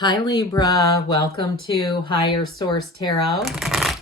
Hi Libra, welcome to Higher Source Tarot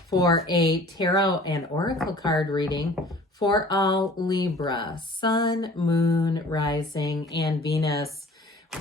for a tarot and oracle card reading for all Libra, Sun, Moon, Rising, and Venus.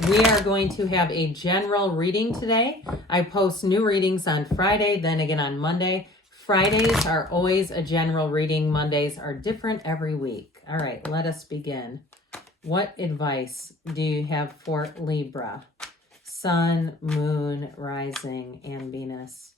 We are going to have a general reading today. I post new readings on Friday, then again on Monday. Fridays are always a general reading. Mondays are different every week. All right, let us begin. What advice do you have for Libra? Sun, Moon, Rising, and Venus.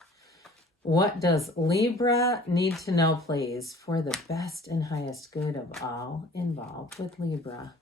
What does Libra need to know, please, for the best and highest good of all involved with Libra?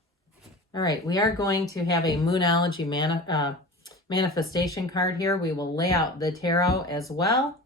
All right, we are going to have a Moonology manifestation card here. We will lay out the tarot as well.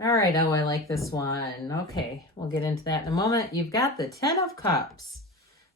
All right, oh, I like this one. Okay, we'll get into that in a moment. You've got the 10 of Cups.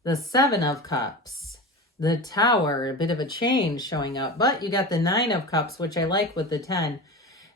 The 7 of Cups, the Tower, a bit of a change showing up, but you got the 9 of Cups, which I like with the 10.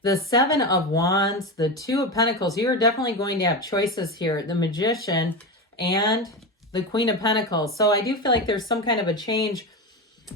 The 7 of Wands, the 2 of Pentacles. You're definitely going to have choices here. The Magician and the Queen of Pentacles. So I do feel like there's some kind of a change,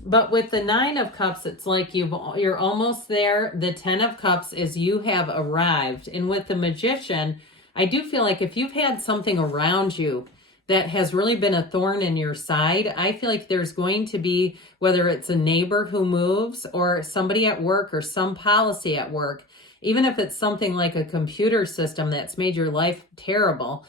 but with the 9 of Cups, it's like you're almost there. The 10 of Cups is you have arrived. And with the Magician, I do feel like if you've had something around you that has really been a thorn in your side, I feel like there's going to be, whether it's a neighbor who moves or somebody at work or some policy at work, even if it's something like a computer system that's made your life terrible,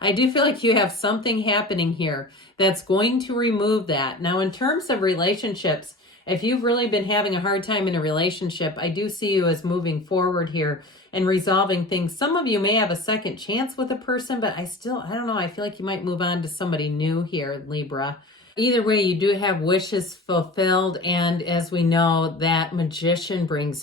I do feel like you have something happening here that's going to remove that. Now, in terms of relationships, if you've really been having a hard time in a relationship, I do see you as moving forward here and resolving things. Some of you may have a second chance with a person, but I don't know. I feel like you might move on to somebody new here, Libra. Either way, you do have wishes fulfilled. And as we know, that Magician brings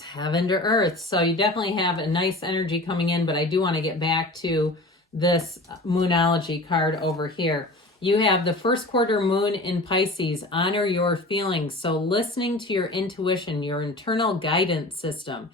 heaven to earth. So you definitely have a nice energy coming in, but I do want to get back to this Moonology card over here. You have the first quarter moon in Pisces. Honor your feelings. So listening to your intuition, your internal guidance system.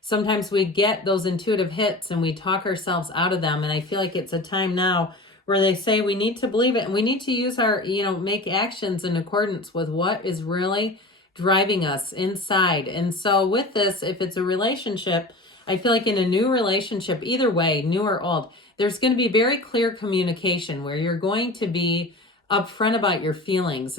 Sometimes we get those intuitive hits and we talk ourselves out of them. And I feel like it's a time now where they say we need to believe it and we need to use our, make actions in accordance with what is really driving us inside. And so with this, if it's a relationship, I feel like in a new relationship, either way, new or old, there's going to be very clear communication where you're going to be upfront about your feelings,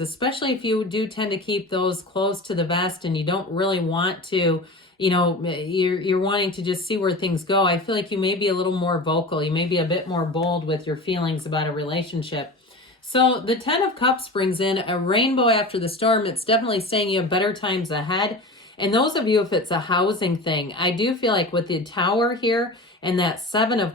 especially if you do tend to keep those close to the vest and you don't really want to, you're wanting to just see where things go. I feel like you may be a little more vocal. You may be a bit more bold with your feelings about a relationship. So the 10 of Cups brings in a rainbow after the storm. It's definitely saying you have better times ahead. And those of you, if it's a housing thing, I do feel like with the Tower here and that 7 of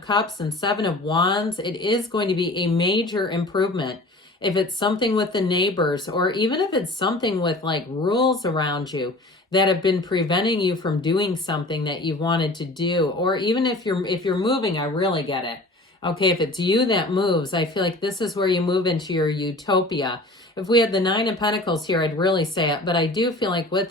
Cups and 7 of Wands, it is going to be a major improvement. If it's something with the neighbors, or even if it's something with like rules around you that have been preventing you from doing something that you wanted to do, or even if you're moving, I really get it. Okay, if it's you that moves, I feel like this is where you move into your utopia. If we had the 9 of Pentacles here, I'd really say it, but I do feel like with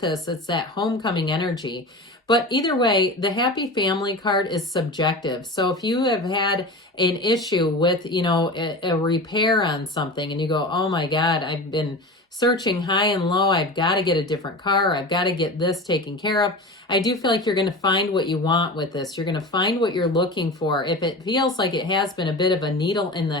this, it's that homecoming energy. But either way, the happy family card is subjective. So if you have had an issue with, a repair on something and you go, oh my God, I've been searching high and low. I've got to get a different car. I've got to get this taken care of. I do feel like you're going to find what you want with this. You're going to find what you're looking for. If it feels like it has been a bit of a needle in the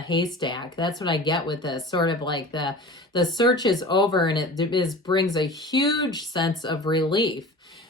haystack, that's what I get with this. Sort of like the search is over and it brings a huge sense of relief.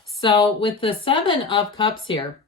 So with the 7 of Cups here,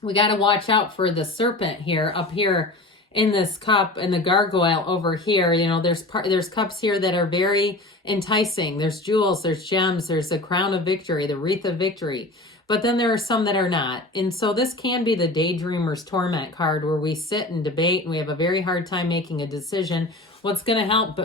we got to watch out for the serpent here up here in this cup and the gargoyle over here. There's cups here that are very enticing. There's jewels, there's gems, there's the crown of victory, the wreath of victory. But then there are some that are not. And so this can be the daydreamer's torment card where we sit and debate and we have a very hard time making a decision. What's going to help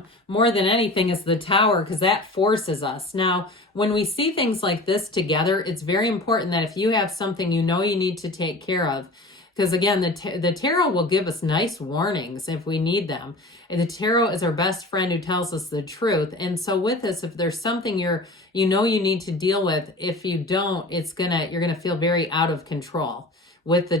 more than anything is the Tower, because that forces us. Now, when we see things like this together, it's very important that if you have something you need to take care of, because again, the tarot will give us nice warnings if we need them. And the tarot is our best friend who tells us the truth. And so with this, if there's something you need to deal with, if you don't, you're gonna feel very out of control with the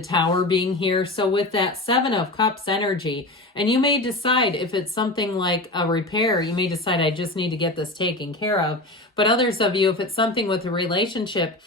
Tower being here. So with that Seven of Cups energy, and you may decide if it's something like a repair, you may decide I just need to get this taken care of. But others of you, if it's something with a relationship,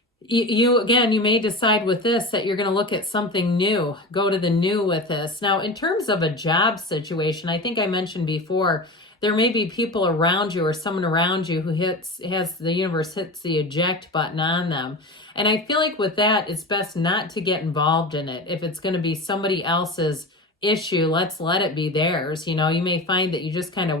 you may decide with this that you're going to look at something new, go to the new with this. Now, in terms of a job situation, I think I mentioned before, there may be people around you or someone around you who the universe hits the eject button on them. And I feel like with that, it's best not to get involved in it. If it's going to be somebody else's issue, let's let it be theirs. You may find that you just kind of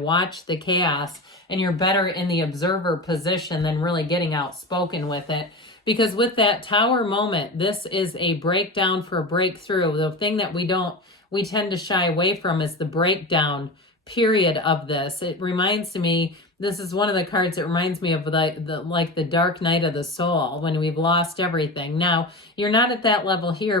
watch the chaos and you're better in the observer position than really getting outspoken with it. Because with that Tower moment, this is a breakdown for a breakthrough. The thing that we tend to shy away from is the breakdown period of this. It reminds me, this is one of the cards that reminds me of the dark night of the soul, when we've lost everything. Now, you're not at that level here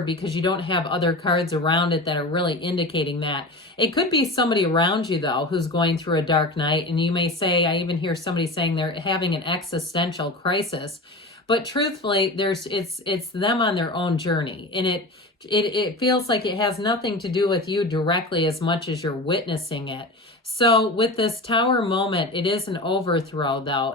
because you don't have other cards around it that are really indicating that. It could be somebody around you, though, who's going through a dark night, and you may say, I even hear somebody saying they're having an existential crisis. But truthfully, it's them on their own journey, and it feels like it has nothing to do with you directly as much as you're witnessing it. So with this Tower moment, it is an overthrow, though,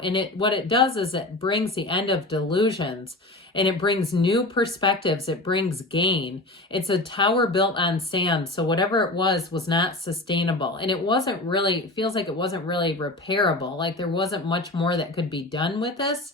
and what it does is it brings the end of delusions, and it brings new perspectives. It brings gain. It's a tower built on sand, so whatever it was not sustainable, and it feels like it wasn't really repairable. Like there wasn't much more that could be done with this.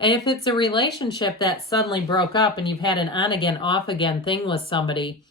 And if it's a relationship that suddenly broke up and you've had an on-again, off-again thing with somebody,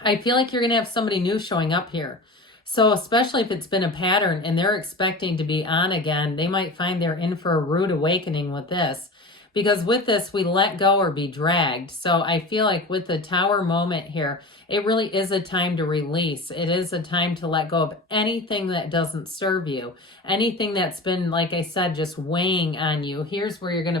I feel like you're going to have somebody new showing up here. So especially if it's been a pattern and they're expecting to be on again, they might find they're in for a rude awakening with this. Because with this, we let go or be dragged. So I feel like with the Tower moment here, it really is a time to release. It is a time to let go of anything that doesn't serve you. Anything that's been, like I said, just weighing on you. Here's where you're going to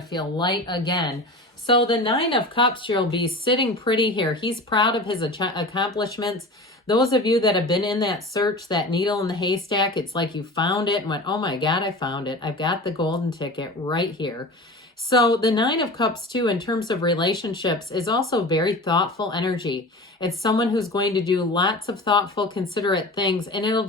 feel light again. So the Nine of Cups, you'll be sitting pretty here. He's proud of his accomplishments. Those of you that have been in that search, that needle in the haystack, it's like you found it and went, oh my God, I found it. I've got the golden ticket right here. So the Nine of Cups, too, in terms of relationships, is also very thoughtful energy. It's someone who's going to do lots of thoughtful, considerate things, and it'll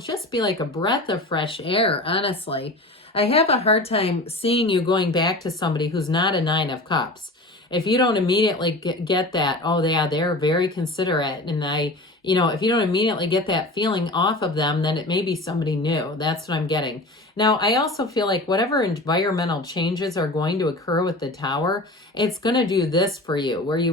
just be like a breath of fresh air, honestly. I have a hard time seeing you going back to somebody who's not a Nine of Cups. If you don't immediately get that, oh yeah, they're very considerate, and if you don't immediately get that feeling off of them, then it may be somebody new. That's what I'm getting. Now, I also feel like whatever environmental changes are going to occur with the Tower, it's going to do this for you, where you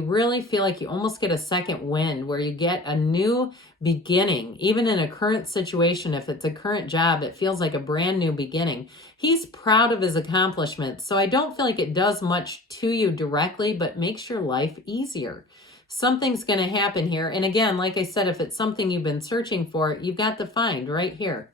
really feel like you almost get a second wind, where you get a new beginning. Even in a current situation, if it's a current job, it feels like a brand new beginning. He's proud of his accomplishments, so I don't feel like it does much to you directly, but makes your life easier. Something's going to happen here. And again, like I said, if it's something you've been searching for, you've got the find right here.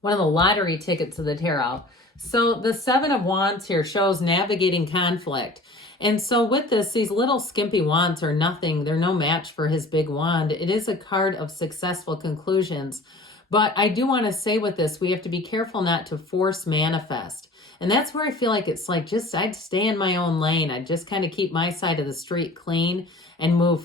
One of the lottery tickets of the tarot. So the Seven of Wands here shows navigating conflict. And so with this, these little skimpy wands are nothing. They're no match for his big wand. It is a card of successful conclusions. But I do want to say with this, we have to be careful not to force manifest. And that's where I feel like it's like I'd stay in my own lane. I'd just kind of keep my side of the street clean and move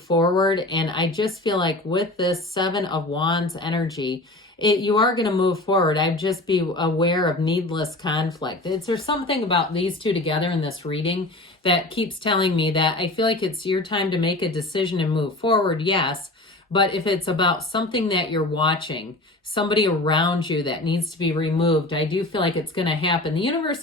forward. And I just feel like with this Seven of Wands energy, you are going to move forward. I'd just be aware of needless conflict. There's something about these two together in this reading that keeps telling me that I feel like it's your time to make a decision and move forward, yes. But if it's about something that you're watching, somebody around you that needs to be removed, I do feel like it's going to happen. The universe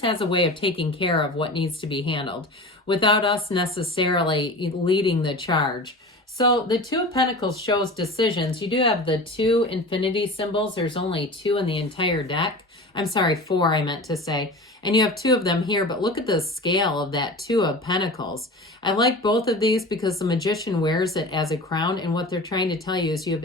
has a way of taking care of what needs to be handled without us necessarily leading the charge. So the Two of Pentacles shows decisions. You do have the two infinity symbols. There's only two in the entire deck. I'm sorry, four I meant to say. And you have two of them here, but look at the scale of that Two of Pentacles. I like both of these because the Magician wears it as a crown, and what they're trying to tell you is you have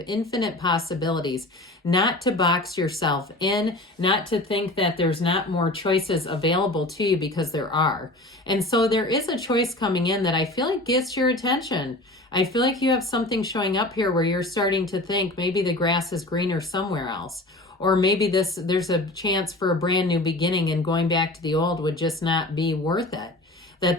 infinite possibilities. Not to box yourself in, not to think that there's not more choices available to you, because there are. And so there is a choice coming in that I feel like gets your attention. I feel like you have something showing up here where you're starting to think maybe the grass is greener somewhere else. Or maybe there's a chance for a brand new beginning, and going back to the old would just not be worth it. that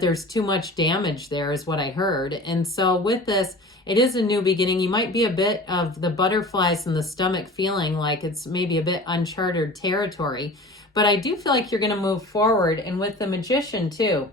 there's too much damage there is what I heard. And so with this, it is a new beginning. You might be a bit of the butterflies in the stomach feeling like it's maybe a bit uncharted territory, but I do feel like you're going to move forward. And with the Magician too,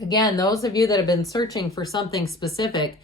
again, those of you that have been searching for something specific,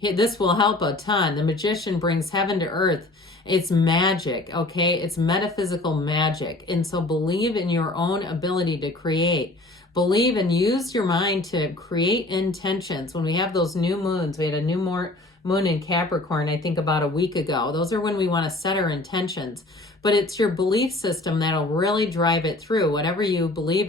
this will help a ton. The Magician brings heaven to earth. It's magic, okay? It's metaphysical magic. And so believe in your own ability to create. Believe and use your mind to create intentions. When we have those new moons, we had a new moon in Capricorn, I think about a week ago. Those are when we want to set our intentions. But it's your belief system that'll really drive it through. Whatever you believe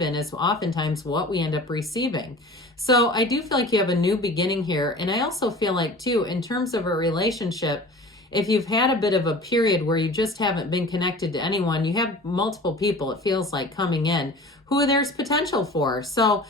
in is oftentimes what we end up receiving. So I do feel like you have a new beginning here. And I also feel like, too, in terms of a relationship, if you've had a bit of a period where you just haven't been connected to anyone, you have multiple people, it feels like, coming in who there's potential for. So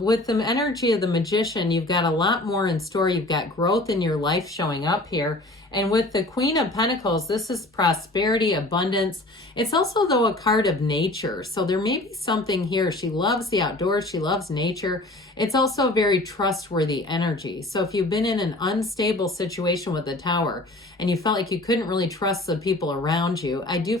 with the energy of the Magician, you've got a lot more in store. You've got growth in your life showing up here. And with the Queen of Pentacles, this is prosperity, abundance. It's also, though, a card of nature. So there may be something here. She loves the outdoors. She loves nature. It's also a very trustworthy energy. So if you've been in an unstable situation with the Tower and you felt like you couldn't really trust the people around you, I do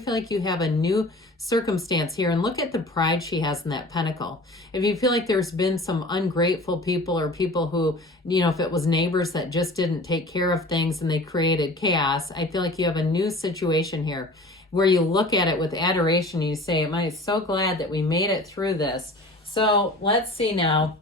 feel like you have a new circumstance here. And look at the pride she has in that pentacle. If you feel like there's been some ungrateful people or people who, you know, if it was neighbors that just didn't take care of things and they created chaos, I feel like you have a new situation here where you look at it with adoration and you say, am I so glad that we made it through this. So let's see now,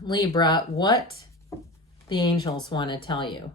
Libra, what the angels want to tell you.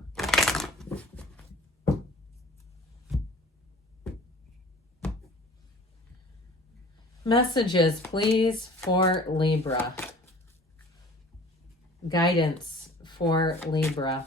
Messages, please, for Libra. Guidance for Libra.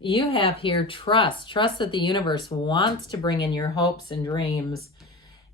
You have here trust. Trust that the universe wants to bring in your hopes and dreams.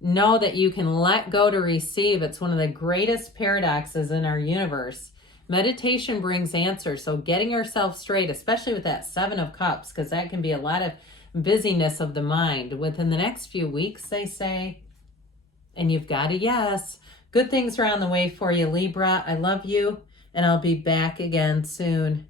Know that you can let go to receive. It's one of the greatest paradoxes in our universe. Meditation brings answers. So getting yourself straight, especially with that Seven of Cups, because that can be a lot of busyness of the mind within the next few weeks, they say. And you've got a yes. Good things are on the way for you, Libra. I love you, and I'll be back again soon.